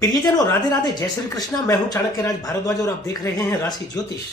प्रियजनों, राधे राधे, जय श्री कृष्णा। मैं हूं चाणक्य राज भारद्वाज और आप देख रहे हैं राशि ज्योतिष,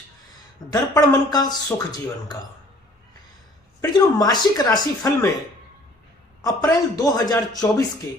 दर्पण मन का, सुख जीवन का। प्रियजनों, मासिक राशिफल में अप्रैल 2024 के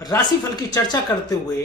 राशिफल की चर्चा करते हुए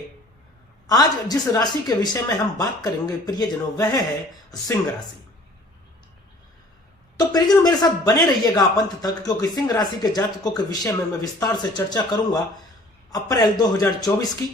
आज जिस राशि के विषय में हम बात करेंगे प्रियजनों, वह है सिंह राशि। तो प्रियजनों, मेरे साथ बने रहिएगा आप अंत तक, क्योंकि सिंह राशि के जातकों के विषय में मैं विस्तार से चर्चा करूंगा अप्रैल 2024 की।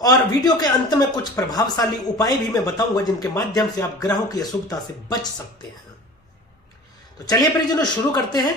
और वीडियो के अंत में कुछ प्रभावशाली उपाय भी मैं बताऊंगा जिनके माध्यम से आप ग्रहों की अशुभता से बच सकते हैं। तो चलिए प्रियजनों, शुरू करते हैं।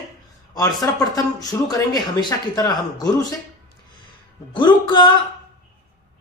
और सर्वप्रथम शुरू करेंगे हमेशा की तरह हम गुरु से। गुरु का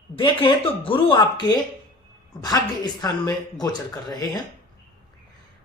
देखें तो गुरु आपके भाग्य स्थान में गोचर कर रहे हैं।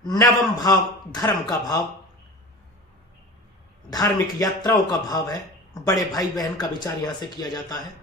नवम भाव धर्म का भाव, धार्मिक यात्राओं का भाव है। बड़े भाई बहन का विचार यहां से किया जाता है,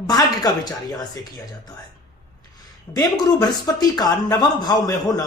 भाग्य का विचार यहां से किया जाता है। देवगुरु बृहस्पति का नवम भाव में होना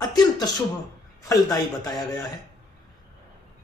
अत्यंत शुभ फलदायी बताया गया है।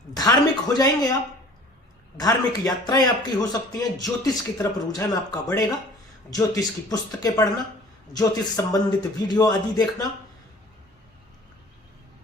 धार्मिक हो जाएंगे आप, धार्मिक यात्राएं आपकी हो सकती हैं। ज्योतिष की तरफ रुझान आपका बढ़ेगा। ज्योतिष की पुस्तकें पढ़ना, ज्योतिष संबंधित वीडियो आदि देखना,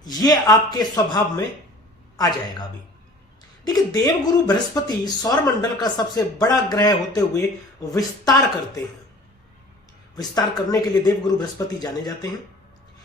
यह आपके स्वभाव में आ जाएगा। अभी देखिए, देवगुरु बृहस्पति सौर मंडल का सबसे बड़ा ग्रह होते हुए विस्तार करते हैं। विस्तार करने के लिए देवगुरु बृहस्पति जाने जाते हैं।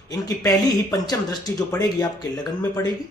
इनकी पहली ही पंचम दृष्टि जो पड़ेगी आपके लगन में पड़ेगी।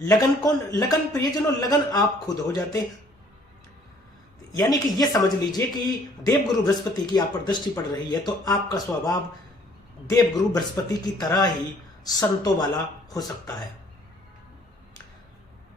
लगन कौन? लगन प्रियजनों, लगन आप खुद हो जाते हैं। यानी कि यह समझ लीजिए कि देवगुरु बृहस्पति की आप पर दृष्टि पड़ रही है तो आपका स्वभाव देवगुरु बृहस्पति की तरह ही संतों वाला हो सकता है।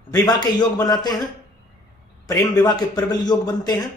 विवाह के योग बनाते हैं, प्रेम विवाह के प्रबल योग बनते हैं,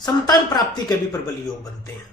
संतान प्राप्ति के भी प्रबल योग बनते हैं।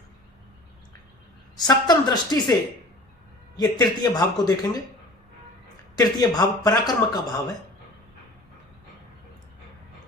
सप्तम दृष्टि से यह तृतीय भाव को देखेंगे। तृतीय भाव पराक्रम का भाव है।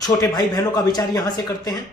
छोटे भाई बहनों का विचार यहां से करते हैं।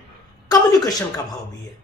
कम्युनिकेशन का भाव भी है।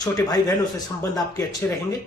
छोटे भाई बहनों से संबंध आपके अच्छे रहेंगे।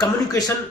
कम्युनिकेशन,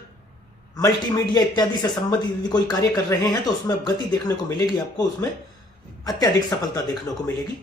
मल्टीमीडिया इत्यादि से संबंधित यदि कोई कार्य कर रहे हैं तो उसमें गति देखने को मिलेगी आपको, उसमें अत्यधिक सफलता देखने को मिलेगी।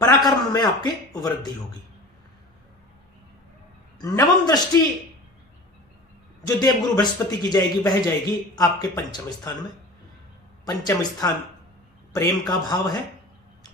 पराक्रम में आपके वृद्धि होगी। नवम दृष्टि जो देवगुरु बृहस्पति की जाएगी वह जाएगी आपके पंचम स्थान में। पंचम स्थान प्रेम का भाव है।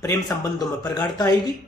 प्रेम संबंधों में प्रगाढ़ता आएगी।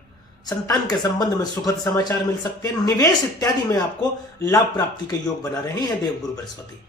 संतान के संबंध में सुखद समाचार मिल सकते हैं। निवेश इत्यादि में आपको लाभ प्राप्ति के योग बना रहे हैं देवगुरु बृहस्पति।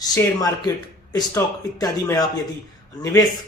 शेयर मार्केट, स्टॉक इत्यादि में आप यदि निवेश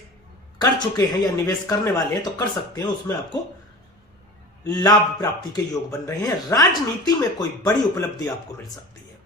कर चुके हैं या निवेश करने वाले हैं तो कर सकते हैं, उसमें आपको लाभ प्राप्ति के योग बन रहे हैं। राजनीति में कोई बड़ी उपलब्धि आपको मिल सकती है।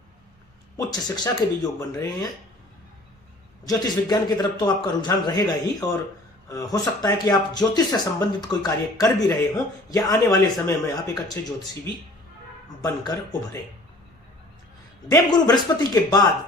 उच्च शिक्षा के भी योग बन रहे हैं। ज्योतिष विज्ञान की तरफ तो आपका रुझान रहेगा ही, और हो सकता है कि आप ज्योतिष से संबंधित कोई कार्य कर भी रहे हो या आने वाले समय में आप एक अच्छे ज्योतिषी भी बनकर उभरे। देवगुरु बृहस्पति के बाद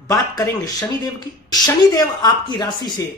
बात करेंगे शनिदेव की। शनिदेव आपकी राशि से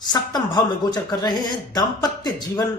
सप्तम भाव में गोचर कर रहे हैं। दांपत्य जीवन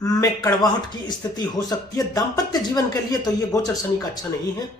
में कड़वाहट की स्थिति हो सकती है। दांपत्य जीवन के लिए तो यह गोचर शनि का अच्छा नहीं है।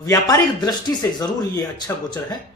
व्यापारिक दृष्टि से जरूर यह अच्छा गोचर है।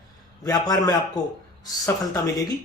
व्यापार में आपको सफलता मिलेगी।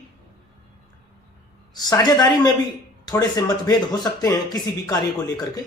साझेदारी में भी थोड़े से मतभेद हो सकते हैं किसी भी कार्य को लेकर के,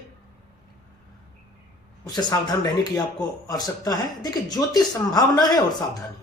उससे सावधान रहने की आपको आवश्यकता है। देखिए, ज्योतिष संभावना है और सावधानी।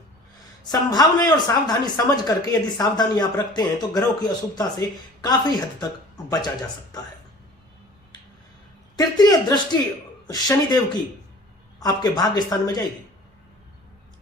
संभावना और सावधानी समझ करके यदि सावधानी आप रखते हैं तो ग्रहों की अशुभता से काफी हद तक बचा जा सकता है। तृतीय दृष्टि शनिदेव की आपके भाग्य स्थान में जाएगी।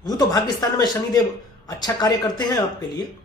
यूं तो भाग्य स्थान में शनिदेव अच्छा कार्य करते हैं आपके लिए।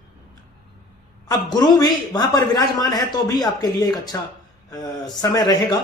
अब गुरु भी वहां पर विराजमान है तो भी आपके लिए एक अच्छा समय रहेगा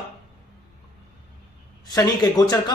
शनि के गोचर का।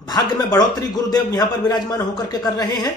भाग्य में बढ़ोतरी गुरुदेव यहां पर विराजमान होकर के कर रहे हैं।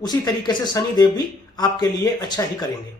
उसी तरीके से शनिदेव भी आपके लिए अच्छा ही करेंगे।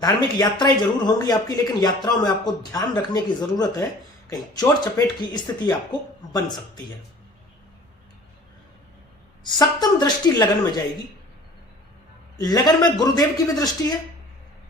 धार्मिक यात्राएं जरूर होंगी आपकी, लेकिन यात्राओं में आपको ध्यान रखने की जरूरत है। कहीं चोट चपेट की स्थिति आपको बन सकती है। सप्तम दृष्टि लगन में जाएगी। लगन में गुरुदेव की भी दृष्टि है।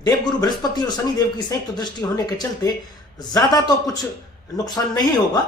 देवगुरु बृहस्पति और शनिदेव की संयुक्त दृष्टि होने के चलते ज्यादा तो कुछ नुकसान नहीं होगा।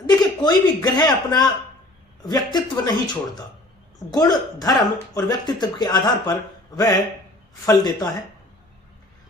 देखिए, कोई भी ग्रह अपना व्यक्तित्व नहीं छोड़ता। गुण, धर्म और व्यक्तित्व के आधार पर वह फल देता है।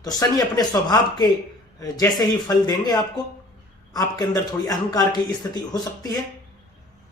तो शनि अपने स्वभाव के जैसे ही फल देंगे आपको। आपके अंदर थोड़ी अहंकार की स्थिति हो सकती है,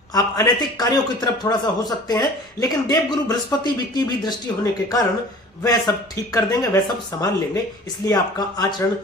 आप अनैतिक कार्यों की तरफ थोड़ा सा हो सकते हैं, लेकिन देवगुरु बृहस्पति की भी दृष्टि होने के कारण वह सब ठीक कर देंगे, वह सब संभाल लेंगे। इसलिए आपका आचरण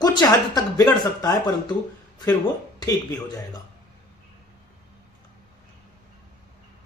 कुछ हद तक बिगड़ सकता है, परंतु फिर वो ठीक भी हो जाएगा।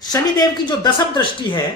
शनिदेव की जो दशम दृष्टि है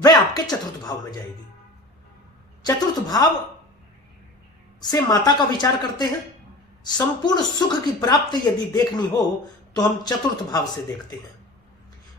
वह आपके चतुर्थ भाव में जाएगी। चतुर्थ भाव से माता का विचार करते हैं। संपूर्ण सुख की प्राप्ति यदि देखनी हो तो हम चतुर्थ भाव से देखते हैं।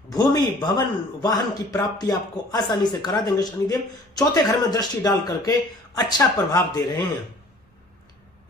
भूमि, भवन, वाहन की प्राप्ति आपको आसानी से करा देंगे शनिदेव। चौथे घर में दृष्टि डाल करके अच्छा प्रभाव दे रहे हैं।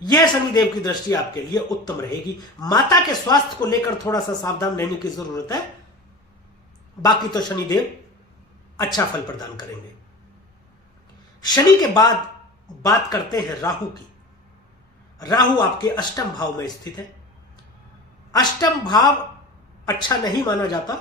यह शनिदेव की दृष्टि आपके लिए उत्तम रहेगी। माता के स्वास्थ्य को लेकर थोड़ा सा सावधान रहने की जरूरत है, बाकी तो शनिदेव अच्छा फल प्रदान करेंगे। शनि के बाद बात करते हैं राहु की। राहु आपके अष्टम भाव में स्थित है। अष्टम भाव अच्छा नहीं माना जाता,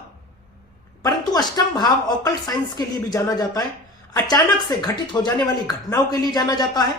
परंतु अष्टम भाव ऑकल्ट साइंस के लिए भी जाना जाता है। अचानक से घटित हो जाने वाली घटनाओं के लिए जाना जाता है।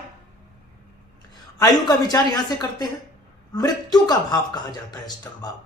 आयु का विचार यहां से करते हैं। मृत्यु का भाव कहा जाता है अष्टम भाव।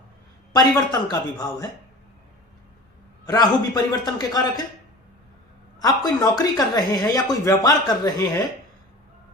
परिवर्तन का भी भाव है। राहु भी परिवर्तन के कारक है। आप कोई नौकरी कर रहे हैं या कोई व्यापार कर रहे हैं,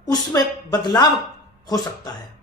उसमें बदलाव हो सकता है।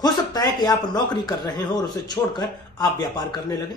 हो सकता है कि आप नौकरी कर रहे हो और उसे छोड़कर आप व्यापार करने लगे,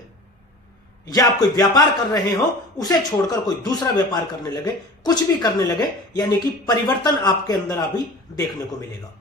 या आप कोई व्यापार कर रहे हो उसे छोड़कर कोई दूसरा व्यापार करने लगे, कुछ भी करने लगे, यानी कि परिवर्तन आपके अंदर अभी देखने को मिलेगा।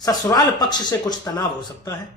ससुराल पक्ष से कुछ तनाव हो सकता है।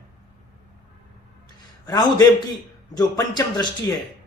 राहु देव की जो पंचम दृष्टि है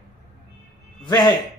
वह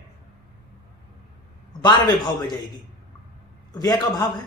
12वें भाव में जाएगी। व्यय का भाव है,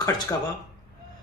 खर्च का भाव।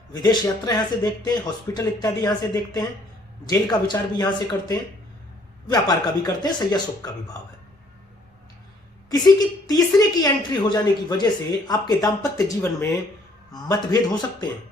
विदेश यात्रा यहां से देखते हैं, हॉस्पिटल इत्यादि यहां से देखते हैं, जेल का विचार भी यहां से करते हैं, व्यापार का भी करते हैं, सैया सुख का भी भाव है। किसी की तीसरे की एंट्री हो जाने की वजह से आपके दांपत्य जीवन में मतभेद हो सकते हैं।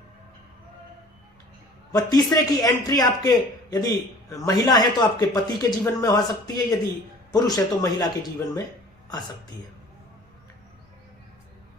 वह तीसरे की एंट्री आपके, यदि महिला है तो आपके पति के जीवन में हो सकती है, यदि पुरुष है तो महिला के जीवन में आ सकती है।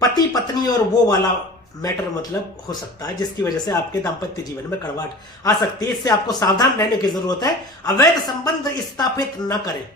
पति पत्नी और वो वाला मैटर मतलब हो सकता है, जिसकी वजह से आपके दांपत्य जीवन में कड़वाहट आ सकती है। इससे आपको सावधान रहने की जरूरत है। अवैध संबंध स्थापित न करें।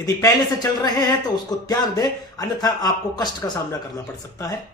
यदि पहले से चल रहे हैं तो उसको त्याग दें, अन्यथा आपको कष्ट का सामना करना पड़ सकता है।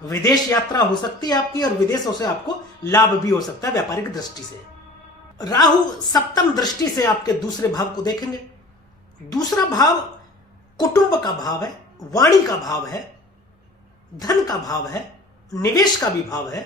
विदेश यात्रा हो सकती है आपकी, और विदेशों से आपको लाभ भी हो सकता है व्यापारिक दृष्टि से। राहु सप्तम दृष्टि से आपके दूसरे भाव को देखेंगे। दूसरा भाव कुटुंब का भाव है, वाणी का भाव है, धन का भाव है, निवेश का भी भाव है,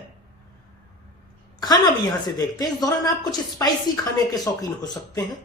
खाना भी यहां से देखते हैं। इस दौरान आप कुछ स्पाइसी खाने के शौकीन हो सकते हैं,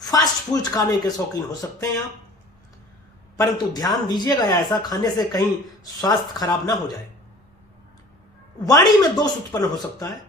फास्ट फूड खाने के शौकीन हो सकते हैं आप, परंतु ध्यान दीजिएगा ऐसा खाने से कहीं स्वास्थ्य खराब ना हो जाए। वाणी में दोष उत्पन्न हो सकता है,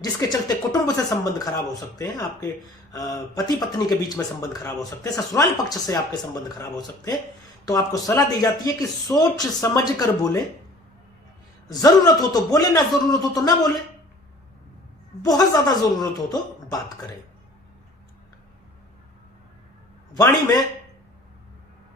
जिसके चलते कुटुंब से संबंध खराब हो सकते हैं, आपके पति पत्नी के बीच में संबंध खराब हो सकते हैं, ससुराल पक्ष से आपके संबंध खराब हो सकते हैं। तो आपको सलाह दी जाती है कि सोच समझ कर बोले। जरूरत हो तो बोले, ना जरूरत हो तो ना बोले, बहुत ज्यादा जरूरत हो तो बात करें। वाणी में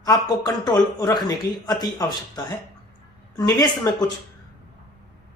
आपको कंट्रोल रखने की अति आवश्यकता है। निवेश में कुछ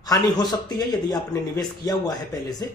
हानि हो सकती है। यदि आपने निवेश किया हुआ है पहले से,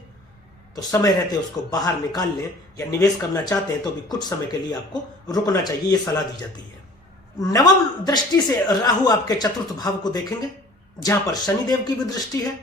तो समय रहते उसको बाहर निकाल लें, या निवेश करना चाहते हैं तो भी कुछ समय के लिए आपको रुकना चाहिए, यह सलाह दी जाती है। नवम दृष्टि से राहु आपके चतुर्थ भाव को देखेंगे, जहां पर शनिदेव की भी दृष्टि है।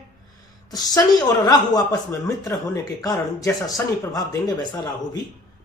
तो शनि और राहु आपस में मित्र होने के कारण जैसा शनि प्रभाव देंगे वैसा राहु भी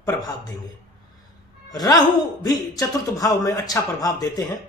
प्रभाव देंगे। राहु भी चतुर्थ भाव में अच्छा प्रभाव देते हैं।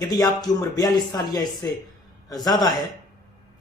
यदि आपकी उम्र 42 साल या इससे ज्यादा है,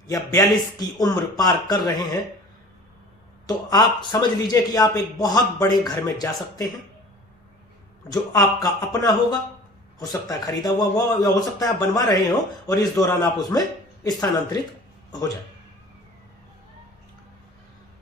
या 42 की उम्र पार कर रहे हैं, तो आप समझ लीजिए कि आप एक बहुत बड़े घर में जा सकते हैं, जो आपका अपना होगा। हो सकता है खरीदा हुआ वो, या हो सकता है आप बनवा रहे हो और इस दौरान आप उसमें स्थानांतरित हो जाए।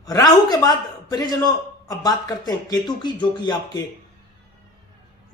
राहु के बाद प्रियजनों अब बात करते हैं केतु की, जो कि आपके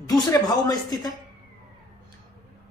दूसरे भाव में स्थित है।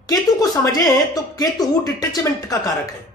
केतु को समझें तो केतु डिटैचमेंट का कारक है।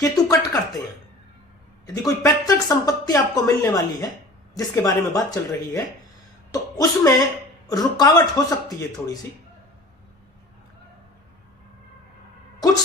केतु कट करते हैं। यदि कोई पैतृक संपत्ति आपको मिलने वाली है, जिसके बारे में बात चल रही है, तो उसमें रुकावट हो सकती है थोड़ी सी।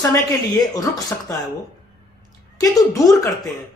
समय के लिए रुक सकता है वो, केतु दूर करते हैं।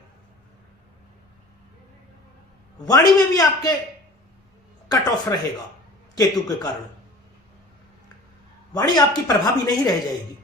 वाणी में भी आपके कट ऑफ रहेगा केतु के कारण, वाणी आपकी प्रभावी नहीं रह जाएगी,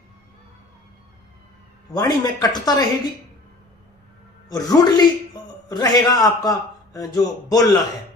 वाणी में कटुता रहेगी, रूडली रहेगा आपका जो बोलना है।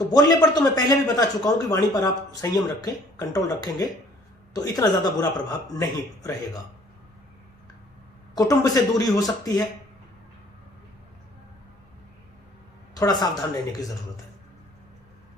तो बोलने पर तो मैं पहले भी बता चुका हूं कि वाणी पर आप संयम रखें, कंट्रोल रखेंगे तो इतना ज्यादा बुरा प्रभाव नहीं रहेगा। कुटुंब से दूरी हो सकती है, थोड़ा सावधान रहने की जरूरत है।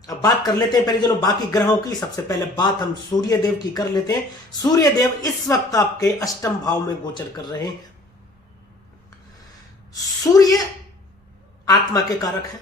अब बात कर लेते हैं पहले जो बाकी ग्रहों की। सबसे पहले बात हम सूर्य देव की कर लेते हैं। सूर्य देव इस वक्त आपके अष्टम भाव में गोचर कर रहे हैं। सूर्य आत्मा के कारक है,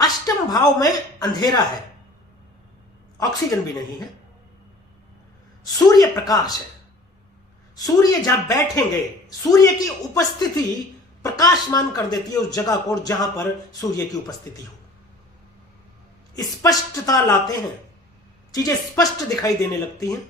अष्टम भाव में अंधेरा है, ऑक्सीजन भी नहीं है, सूर्य प्रकाश है। सूर्य जहां बैठेंगे, सूर्य की उपस्थिति प्रकाशमान कर देती है उस जगह को जहां पर सूर्य की उपस्थिति हो, स्पष्टता लाते हैं, चीजें स्पष्ट दिखाई देने लगती हैं।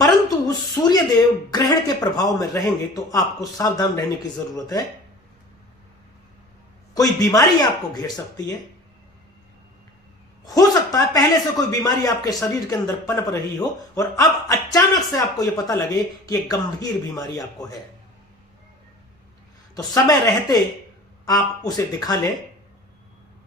परंतु सूर्य देव ग्रहण के प्रभाव में रहेंगे तो आपको सावधान रहने की जरूरत है। कोई बीमारी आपको घेर सकती है, हो सकता है पहले से कोई बीमारी आपके शरीर के अंदर पनप रही हो और अब अचानक से आपको यह पता लगे कि एक गंभीर बीमारी आपको है, तो समय रहते आप उसे दिखा लें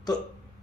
तो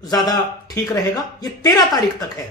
ज्यादा ठीक रहेगा। ये 13 तारीख तक है।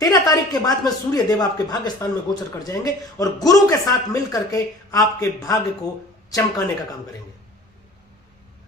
13 तारीख के बाद में सूर्य देव आपके भाग्य स्थान में गोचर कर जाएंगे और गुरु के साथ मिलकर के आपके भाग्य को चमकाने का काम करेंगे,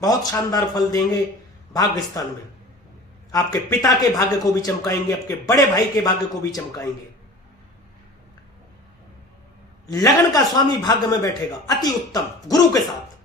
बहुत शानदार फल देंगे भाग्य स्थान में। आपके पिता के भाग्य को भी चमकाएंगे, आपके बड़े भाई के भाग्य को भी चमकाएंगे। लगन का स्वामी भाग्य में बैठेगा, अति उत्तम, गुरु के साथ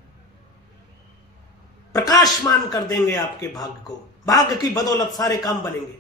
प्रकाशमान कर देंगे आपके भाग्य को। भाग्य की बदौलत सारे काम बनेंगे।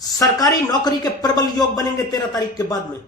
सरकारी नौकरी के प्रबल योग बनेंगे 13 तारीख के बाद में।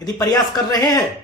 यदि प्रयास कर रहे हैं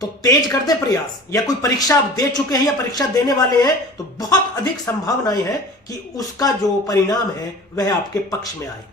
तो तेज कर दे प्रयास, या कोई परीक्षा आप दे चुके हैं या परीक्षा देने वाले हैं तो बहुत अधिक संभावनाएं हैं कि उसका जो परिणाम है वह आपके पक्ष में आए।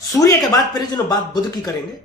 सूर्य के बाद फिर जो बात बुध की करेंगे,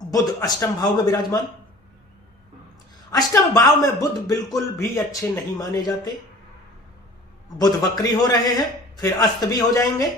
बुध अष्टम भाव में विराजमान। अष्टम भाव में बुध बिल्कुल भी अच्छे नहीं माने जाते। बुध वक्री हो रहे हैं, फिर अस्त भी हो जाएंगे।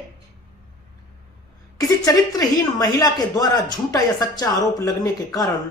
किसी चरित्रहीन महिला के द्वारा झूठा या सच्चा आरोप लगने के कारण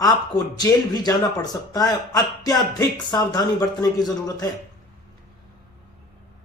आपको जेल भी जाना पड़ सकता है। अत्यधिक सावधानी बरतने की जरूरत है।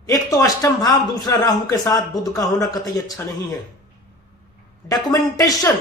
एक तो अष्टम भाव, दूसरा राहु के साथ बुध का होना कतई अच्छा नहीं है। डॉक्यूमेंटेशन,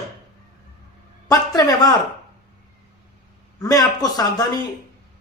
पत्र व्यवहार में आपको सावधानी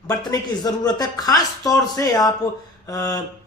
बरतने की जरूरत है। खास तौर से आप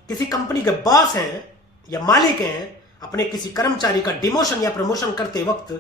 किसी कंपनी के बॉस हैं या मालिक हैं, अपने किसी कर्मचारी का डिमोशन या प्रमोशन करते वक्त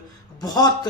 बहुत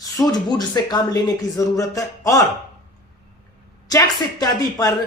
सूझबूझ से काम लेने की जरूरत है और चेक्स इत्यादि पर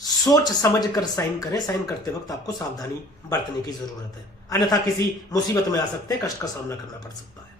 सोच समझकर साइन करें। साइन करते वक्त आपको सावधानी बरतने की जरूरत है, अन्यथा किसी मुसीबत में आ सकते हैं, कष्ट का सामना करना पड़ सकता है।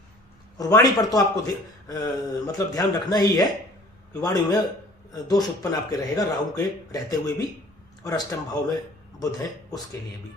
और वाणी पर तो आपको मतलब ध्यान रखना ही है कि वाणी में दोष उत्पन्न आपके रहेगा, राहु के रहते हुए भी, और अष्टम भाव में बुध है उसके लिए भी।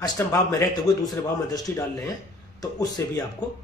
अष्टम भाव में रहते हुए दूसरे भाव में दृष्टि डाल रहे हैं तो उससे भी आपको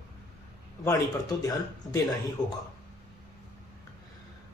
वाणी पर तो ध्यान देना ही होगा।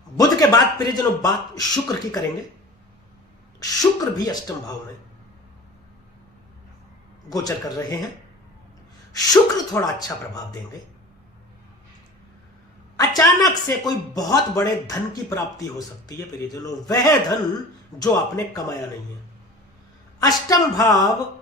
बुध के बाद प्रियजनों बात शुक्र की करेंगे। शुक्र भी अष्टम भाव में गोचर कर रहे हैं। शुक्र थोड़ा अच्छा प्रभाव देंगे। अचानक से कोई बहुत बड़े धन की प्राप्ति हो सकती है प्रियजनों, वह धन जो आपने कमाया नहीं है। अष्टम भाव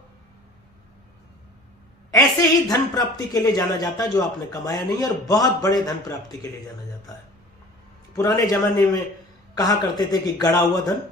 ऐसे ही धन प्राप्ति के लिए जाना जाता है जो आपने कमाया नहीं है, और बहुत बड़े धन प्राप्ति के लिए जाना जाता है। पुराने जमाने में कहा करते थे कि गड़ा हुआ धन,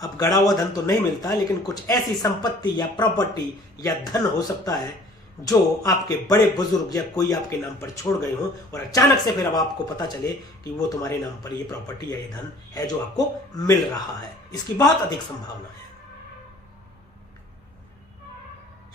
अब गड़ा हुआ धन तो नहीं मिलता, लेकिन कुछ ऐसी संपत्ति या प्रॉपर्टी या धन हो सकता है जो आपके बड़े बुजुर्ग या कोई आपके नाम पर छोड़ गए हो और अचानक से फिर अब आपको पता चले कि वो तुम्हारे नाम पर ये प्रॉपर्टी या ये धन है जो आपको मिल रहा है। इसकी बहुत अधिक संभावना है।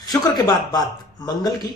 शुक्र के बाद बात मंगल की,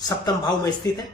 सप्तम भाव में स्थित है।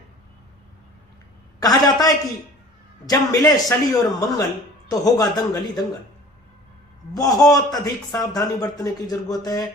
कहा जाता है कि जब मिले शनि और मंगल तो होगा दंगल ही दंगल। बहुत अधिक सावधानी बरतने की जरूरत है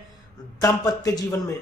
दाम्पत्य जीवन में।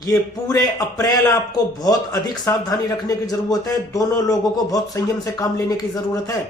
ये पूरे अप्रैल आपको बहुत अधिक सावधानी रखने की जरूरत है। दोनों लोगों को बहुत संयम से काम लेने की जरूरत है,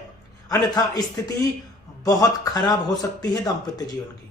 अन्यथा स्थिति बहुत खराब हो सकती है। दाम्पत्य जीवन की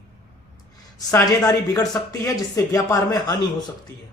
साझेदारी बिगड़ सकती है, जिससे व्यापार में हानि हो सकती है।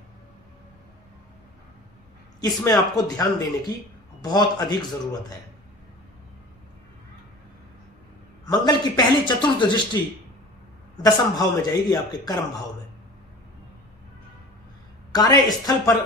इसमें आपको ध्यान देने की बहुत अधिक जरूरत है। मंगल की पहली चतुर्थ दृष्टि दसम भाव में जाएगी, आपके कर्म भाव में। कार्यस्थल पर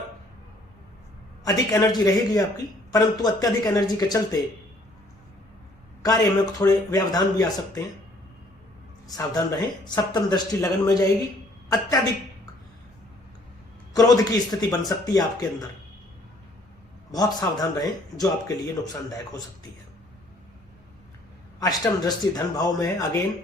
अधिक एनर्जी रहेगी आपकी, परंतु अत्यधिक एनर्जी के चलते कार्य में थोड़े व्यवधान भी आ सकते हैं, सावधान रहें। सप्तम दृष्टि लगन में जाएगी, अत्यधिक क्रोध की स्थिति बन सकती है आपके अंदर, बहुत सावधान रहें, जो आपके लिए नुकसानदायक हो सकती है। अष्टम दृष्टि धन भाव में है, अगेन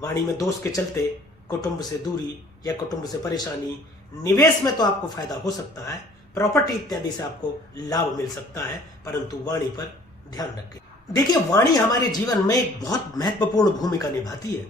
वाणी में दोष के चलते कुटुंब से दूरी या कुटुंब से परेशानी। निवेश में तो आपको फायदा हो सकता है, प्रॉपर्टी इत्यादि से आपको लाभ मिल सकता है, परंतु वाणी पर ध्यान रखें। देखिए, वाणी हमारे जीवन में एक बहुत महत्वपूर्ण भूमिका निभाती है,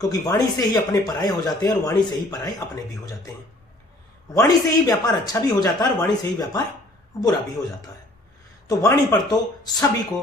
क्योंकि वाणी से ही अपने पराये हो जाते हैं और वाणी से ही पराये अपने भी हो जाते हैं। वाणी से ही व्यापार अच्छा भी हो जाता है और वाणी से ही व्यापार बुरा भी हो जाता है। तो वाणी पर तो सभी को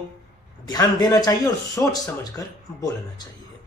ध्यान देना चाहिए और सोच समझकर बोलना चाहिए।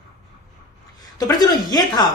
तो प्रियजनों, ये था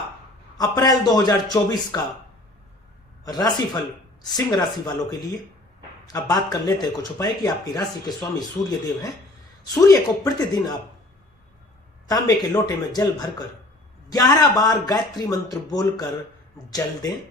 अप्रैल 2024 का राशिफल सिंह राशि वालों के लिए। अब बात कर लेते हैं कुछ उपाय कि आपकी राशि के स्वामी सूर्य देव हैं। सूर्य को प्रतिदिन आप तांबे के लोटे में जल भरकर 11 बार गायत्री मंत्र बोलकर जल दें,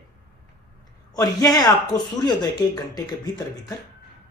और यह आपको सूर्योदय के 1 घंटे के भीतर भीतर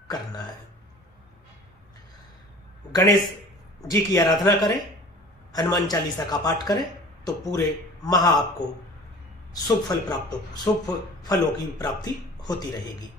करना है। गणेश जी की आराधना करें, हनुमान चालीसा का पाठ करें, तो पूरे माह आपको शुभ फलों की प्राप्ति होती रहेगी।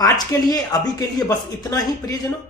आज के लिए, अभी के लिए बस इतना ही प्रियजनों।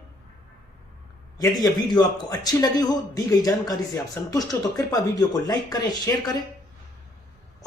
यदि यह वीडियो आपको अच्छी लगी हो, दी गई जानकारी से आप संतुष्ट हो, तो कृपया वीडियो को लाइक करें, शेयर करें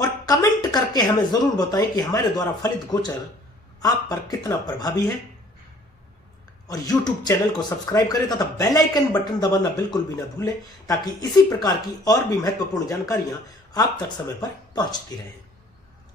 और कमेंट करके हमें जरूर बताएं कि हमारे द्वारा फलित गोचर आप पर कितना प्रभावी है। और YouTube चैनल को सब्सक्राइब करें तथा बेल आइकन बटन दबाना बिल्कुल भी ना भूलें, ताकि इसी प्रकार की और भी महत्वपूर्ण जानकारियां आप तक समय पर पहुंचती रहें।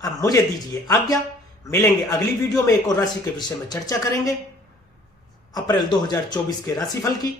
अब मुझे दीजिए आज्ञा, मिलेंगे अगली वीडियो में, एक और राशि के विषय में चर्चा करेंगे, अप्रैल 2024 के राशिफल की।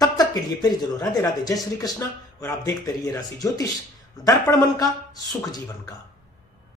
तब तक के लिए प्रियजनों, राधे राधे, जय श्री कृष्णा। और आप देखते रहिए राशि ज्योतिष, दर्पण मन का, सुख जीवन का।